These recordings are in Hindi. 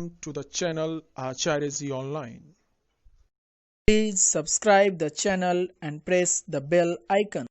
to the channel Acharya Ji Online. Please subscribe the channel and press the bell icon.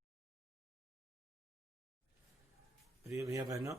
प्रिय भैया बहनों,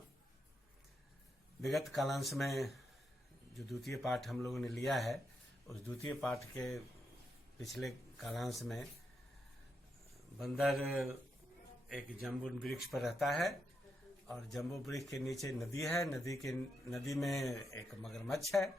विगत कालांश में जो द्वितीय पाठ हम लोगों ने लिया है, उस द्वितीय पाठ के पिछले कालांश में बंदर एक जम्बू वृक्ष पर रहता है और जम्बू वृक्ष के नीचे नदी है। नदी में एक मगरमच्छ है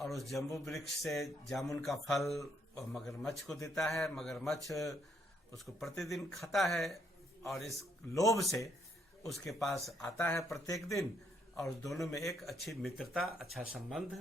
और उस जम्बू वृक्ष से जामुन का फल वह मगरमच्छ को देता है। मगरमच्छ उसको प्रतिदिन खाता है और इस लोभ से उसके पास आता है प्रत्येक दिन और दोनों में एक अच्छी मित्रता, अच्छा संबंध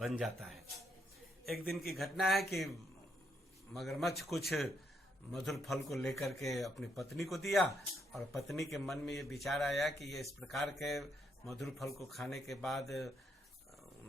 बन जाता है। एक दिन की घटना है कि मगरमच्छ कुछ मधुर फल को लेकर के अपनी पत्नी को दिया और पत्नी के मन में ये विचार आया कि ये इस प्रकार के मधुर फल को खाने के बाद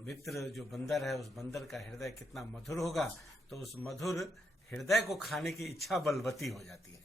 मित्र जो बंदर है, उस बंदर का हृदय कितना मधुर होगा। तो उस मधुर हृदय को खाने की इच्छा बलवती हो जाती है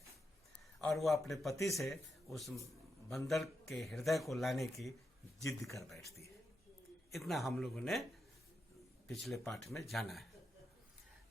और वो अपने पति से उस बंदर के हृदय को लाने की जिद कर बैठती है। इतना हम लोगों ने पिछले पाठ में जाना है।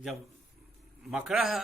जब मकरः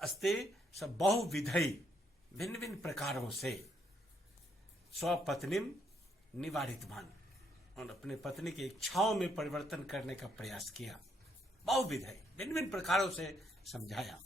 अस्ति सब बहुविधई, भिन्न भिन्न प्रकारों से स्वपत्नीम निवारितवान, और अपने पत्नी की इच्छाओं में परिवर्तन करने का प्रयास किया। बहुविधई, भिन्न भिन्न प्रकारों से समझाया।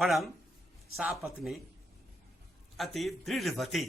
परम सा पत्नी अति दृढ़वती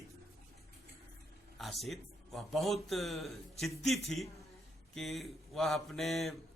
आसीत, वह बहुत जिद्दी थी कि वह अपने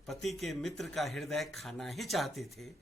पति के मित्र का हृदय खाना ही चाहती थी।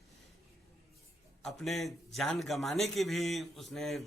अपने जान गंवाने की भी उसने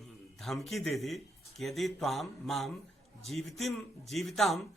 धमकी दे दी कि यदि त्वाम माम जीविताम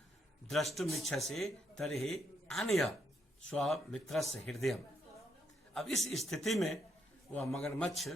द्रष्टुमिच्छसि तर्हि आनय स्वमित्रस्य हृदयम। अब इस स्थिति में वह मगरमच्छ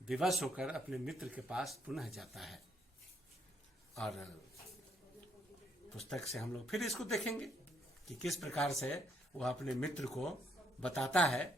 विवश होकर अपने मित्र के पास पुनः जाता है और पुस्तक से हम लोग फिर इसको देखेंगे कि किस प्रकार से वह अपने मित्र को बताता है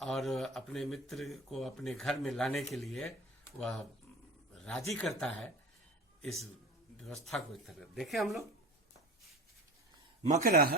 और अपने मित्र को अपने घर में लाने के लिए वह राजी करता है। इस व्यवस्था को देखें हम लोग। मकरः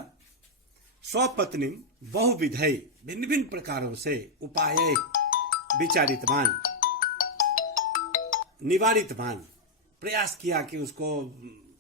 स्वपत्नी बहुविधई, भिन्न भिन्न प्रकारों से उपाय विचारितवान निवारितवान, प्रयास किया कि उसको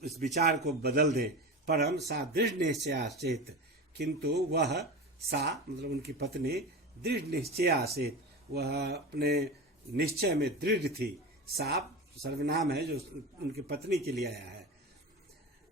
इस विचार को बदल दे। परम सा दृढ़ निश्चयाचेत, किंतु वह सा मतलब उनकी पत्नी दृढ़ निश्चयाचेत, वह अपने निश्चय में दृढ़ थी। सा सर्वनाम है जो उनकी पत्नी के लिए आया है।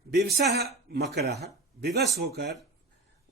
विवशः मकरः, विवश होकर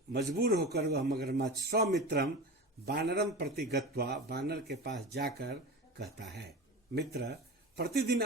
मजबूर होकर वह मगरमच्छ स्वमित्रम बानरम प्रति गत्वा, बानर के पास जाकर कहता है, मित्र प्रतिदिन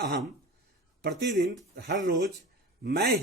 हर रोज मैं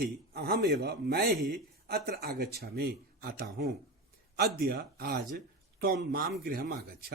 ही अत्र आगच्छामि, आता हूं। अद्य आज त्वम माम गृहम आगच्छ,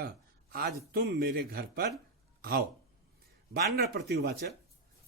आज तुम मेरे घर पर आओ। बानर प्रतिवाच,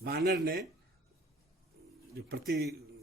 बानर ने जो प्रति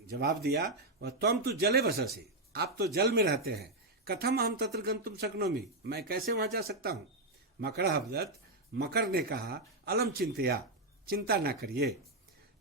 जवाब दिया वह त्वम तु जले वससि, आप तो जल में रहते हैं। कथम हम तत्र गंतुम शक्नोमि, मैं कैसे वहां जा सकता हूं। मकरः अवदत्, मकर ने कहा, अलम चिंतया, चिंता ना करिए।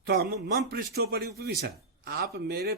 त्वम मम पृष्ठोपरि उपविश, आप मेरे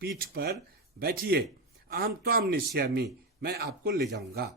पीठ पर बैठिए। अहम त्वाम निश्यामि, मैं आपको ले जाऊंगा।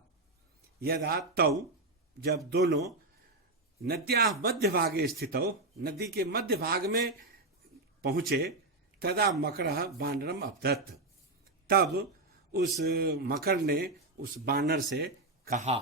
यदा तौ, जब दोनों नद्या मध्य भागे स्थितौ, नदी के मध्य भाग में पहुंचे, तदा मकरः बानरम अवदत्, तब उस मकर ने उस बानर से कहा।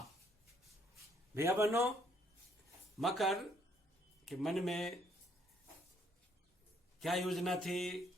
भैया बहनों, मकर के मन में क्या योजना थी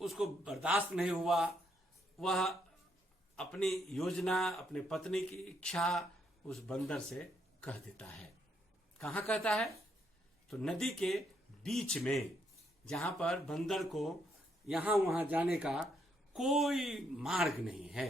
उसको बर्दाश्त नहीं हुआ। वह अपनी योजना, अपने पत्नी की इच्छा उस बंदर से कह देता है। कहाँ कहता है? तो नदी के बीच में, जहां पर बंदर को यहां वहां जाने का कोई मार्ग नहीं है।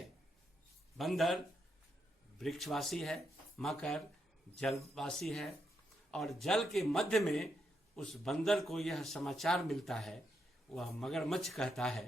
बंदर वृक्षवासी है, मकर जलवासी है और जल के मध्य में उस बंदर को यह समाचार मिलता है। वह मगरमच्छ कहता है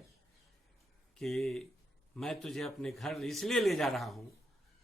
कि मैं तुझे अपने घर इसलिए ले जा रहा हूं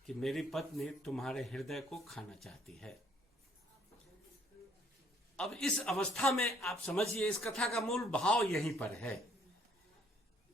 कि मेरी पत्नी तुम्हारे हृदय को खाना चाहती है। अब इस अवस्था में आप समझिए, इस कथा का मूल भाव यहीं पर है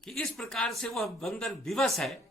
कि इस प्रकार से वह बंदर विवश है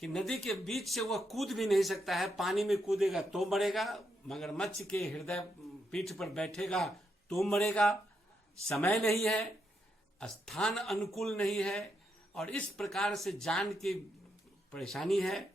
कि नदी के बीच से वह कूद भी नहीं सकता है। पानी में कूदेगा तो मरेगा, मगरमच्छ के हृदय पीठ पर बैठेगा तो मरेगा। समय नहीं है, स्थान अनुकूल नहीं है, और इस प्रकार से जान की परेशानी है।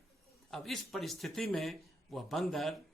अब इस परिस्थिति में वह बंदर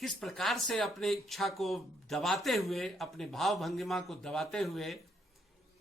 किस प्रकार से अपने इच्छा को दबाते हुए, अपने भाव भंगिमा को दबाते हुए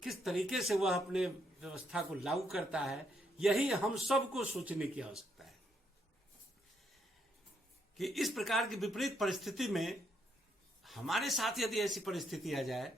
किस तरीके से वह अपने व्यवस्था को लागू करता है, यही हम सबको सोचने की आवश्यकता है कि इस प्रकार की विपरीत परिस्थिति में हमारे साथ यदि ऐसी परिस्थिति आ जाए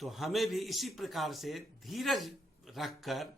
तो हमें भी इसी प्रकार से धीरज रखकर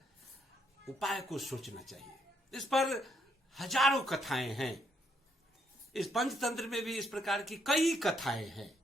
उपाय को सोचना चाहिए। इस पर हजारों कथाएं हैं। इस पंचतंत्र में भी इस प्रकार की कई कथाएं हैं।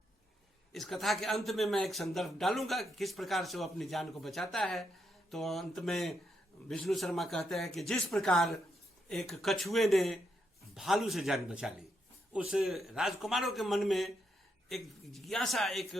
इस कथा के अंत में मैं एक संदर्भ डालूंगा कि किस प्रकार से वो अपनी जान को बचाता है। तो अंत में विष्णु शर्मा कहते हैं कि जिस प्रकार एक कछुए ने भालू से जान बचा ली, उस राजकुमारों के मन में एक जिज्ञासा, एक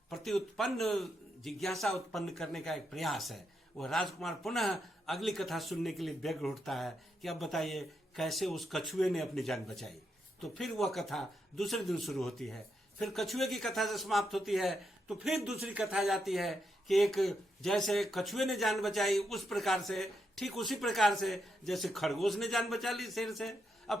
प्रति उत्पन्न जिज्ञासा उत्पन्न करने का एक प्रयास है। वह राजकुमार पुनः अगली कथा सुनने के लिए व्यग्र उठता है कि अब बताइए कैसे उस कछुए ने अपनी जान बचाई। तो फिर वह कथा दूसरे दिन शुरू होती है। फिर कछुए की कथा से समाप्त होती है तो फिर दूसरी कथा जाती है कि एक जैसे कछुए ने जान बचाई उस प्रकार से, ठीक उसी प्रकार से जैसे खरगोश ने जान बचा ली शेर से। अब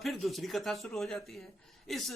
फिर दूसरी कथा शुरू हो जाती है। इस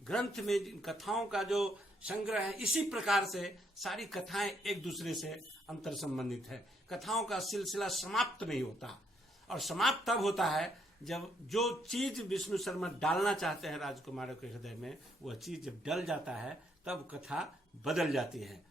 ग्रंथ में कथाओं का जो संग्रह है, इसी प्रकार से सारी कथाएं एक दूसरे से अंतर संबंधित है। कथाओं का सिलसिला समाप्त नहीं होता, और समाप्त तब होता है जब जो चीज विष्णु शर्मा डालना चाहते हैं राजकुमारों के हृदय में, वह चीज जब डल जाता है तब कथा बदल जाती है,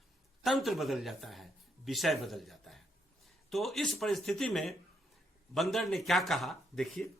तंत्र बदल जाता है, विषय बदल जाता है। तो इस परिस्थिति में बंदर ने क्या कहा, देखिए।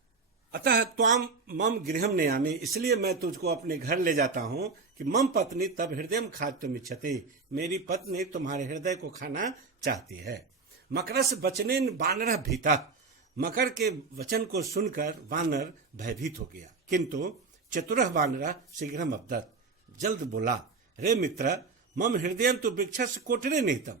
अतः त्वाम मम गृहम नयामि, इसलिए मैं तुझको अपने घर ले जाता हूं कि मम पत्नी तब हृदय खाद्यम इच्छति, मेरी पत्नी तुम्हारे हृदय को खाना चाहती है। मकरस वचनेन वानरः भीतः, मकर के वचन को सुनकर वानर भयभीत हो गया। किंतु चतुरः वानरः शीघ्रम अब्दत, जल्द बोला, रे मित्र मम हृदय तो वृक्षस्य कोटरे निहितम।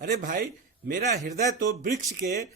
अरे भाई, मेरा हृदय तो वृक्ष के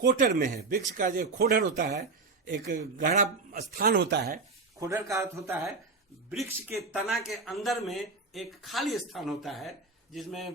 कोटर में है। वृक्ष का जो खोडर होता है, एक गहरा स्थान होता है। खोडर का अर्थ होता है वृक्ष के तना के अंदर में एक खाली स्थान होता है जिसमें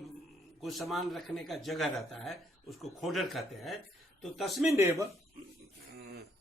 कुछ सामान रखने का जगह रहता है, उसको खोडर कहते हैं। तो तस्मिन्नेव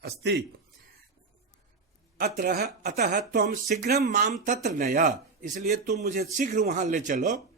अस्ति अतः त्वम शीघ्रम माम तत्र नय, इसलिए तुम मुझे शीघ्र वहां ले चलो।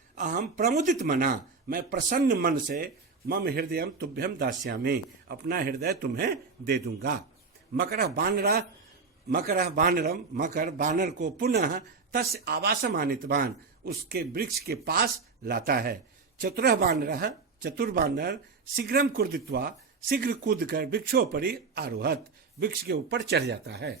अहम प्रमुदित मना, मैं प्रसन्न मन से मम हृदयम तुभ्यम दास्यामि, अपना हृदय तुम्हें दे दूंगा। मकर बानरम, मकर बानर को पुनः तस्य आवासम आनितवान, उसके वृक्ष के पास लाता है। चतुर बानर शीघ्रम कुर्दित्वा, शीघ्र कूदकर वृक्षोपरि आरोहत, वृक्ष के ऊपर चढ़ जाता है।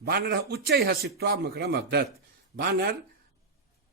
बानर उच्चै हसित्वा मकरम अब्दत, बानर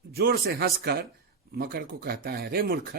जोर से हंसकर मकर को कहता है, रे मूर्ख,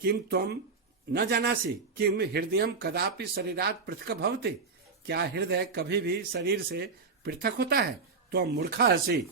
किम त्वम न जानासि किम हृदयम कदापि शरीरात पृथक भवति, क्या हृदय कभी भी शरीर से पृथक होता है? तो मूर्खा हसी।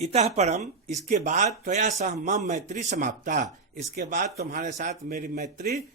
इतः परम, इसके बाद त्वया सह मम मैत्री समाप्ता, इसके बाद तुम्हारे साथ मेरी मैत्री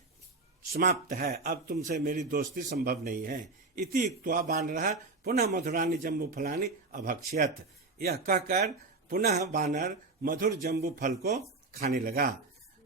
समाप्त है, अब तुमसे मेरी दोस्ती संभव नहीं है। इति उक्त्वा बानरः पुनः मधुरानि जम्बू फलानि अभक्ष्यत, यह कहकर पुनः बानर मधुर जम्बू फल को खाने लगा।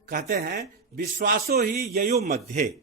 कहते हैं विश्वासो ही ययो मध्य,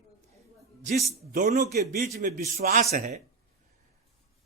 जिस दोनों के बीच में विश्वास है,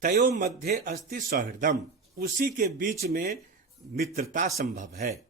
तयो मध्य अस्ति सौहृदम, उसी के बीच में मित्रता संभव है।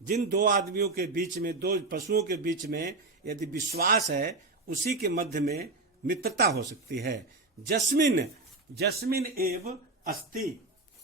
जिन दो आदमियों के बीच में, दो पशुओं के बीच में यदि विश्वास है, उसी के मध्य में मित्रता हो सकती है। जस्मिन एव अस्ति,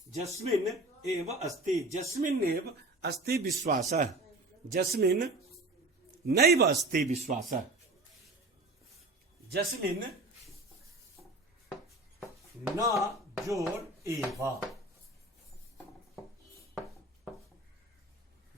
जस्मिन एव अस्ति, जस्मिन एव अस्ति विश्वासः, जस्मिन नैव अस्ति विश्वासः, जस्मिन न जोर एव,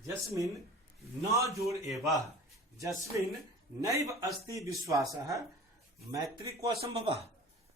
जस्मिन न जोर एव, जस्मिन नैव अस्ति विश्वासः मैत्री को असंभव,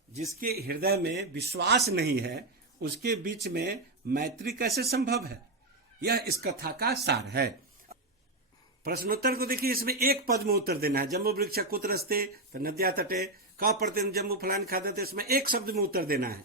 जिसके हृदय में विश्वास नहीं है उसके बीच में मैत्री कैसे संभव है? यह इस कथा का सार है। प्रश्नोत्तर को देखिए, इसमें एक पद में उत्तर देना है। जम्बू वृक्ष कुत्रस्ते तो नद्या तटे क प्रतिदिन जम्बू फलानि खादते, इसमें एक शब्द में उत्तर देना है।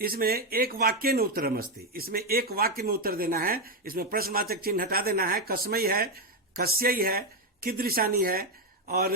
इसमें एक वाक्य में उत्तरम अस्ति, इसमें एक वाक्य में उत्तर देना है। इसमें प्रश्नवाचक चिन्ह हटा देना है। कस्मै है, कस्यै है, कीदृशानि है और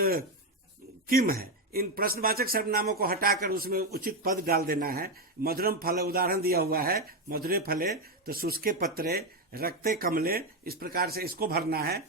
किम है। इन प्रश्नवाचक सर्वनामों को हटाकर उसमें उचित पद डाल देना है। मधुरम फल उदाहरण दिया हुआ है, मधुरे फले तो शुष्के पत्रे रक्ते कमले, इस प्रकार से इसको भरना है।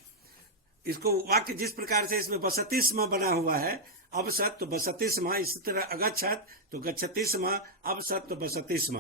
इसको वाक्य जिस प्रकार से इसमें बसति स्म बना हुआ है, अवसत तो बसति स्म, इसी तरह अगच्छत तो गच्छति स्म, अवसत तो बसति स्म।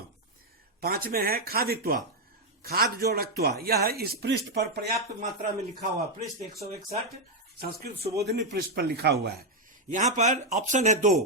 5 में है खादित्वा, खाद जो रक्त्वा, यह इस पृष्ठ पर पर्याप्त मात्रा में लिखा हुआ, पृष्ठ 161 संस्कृत सुबोधिनी पृष्ठ पर लिखा हुआ है। यहाँ पर ऑप्शन है 2,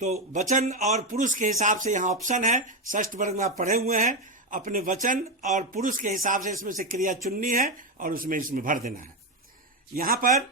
तो वचन और पुरुष के हिसाब से यहाँ ऑप्शन है। षष्ठ वर्ग में आप पढ़े हुए हैं। अपने वचन और पुरुष के हिसाब से इसमें से क्रिया चुननी है और उसमें इसमें भर देना है। यहाँ पर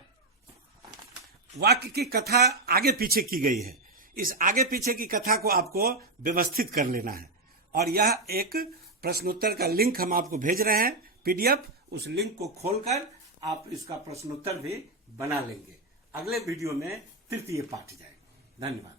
वाक्य की कथा आगे पीछे की गई है। इस आगे पीछे की कथा को आपको व्यवस्थित कर लेना है। और यह एक प्रश्नोत्तर का लिंक हम आपको भेज रहे हैं, PDF। उस लिंक को खोलकर आप इसका प्रश्नोत्तर भी बना लेंगे। अगले वीडियो में तृतीय पाठ जाएगा। धन्यवाद।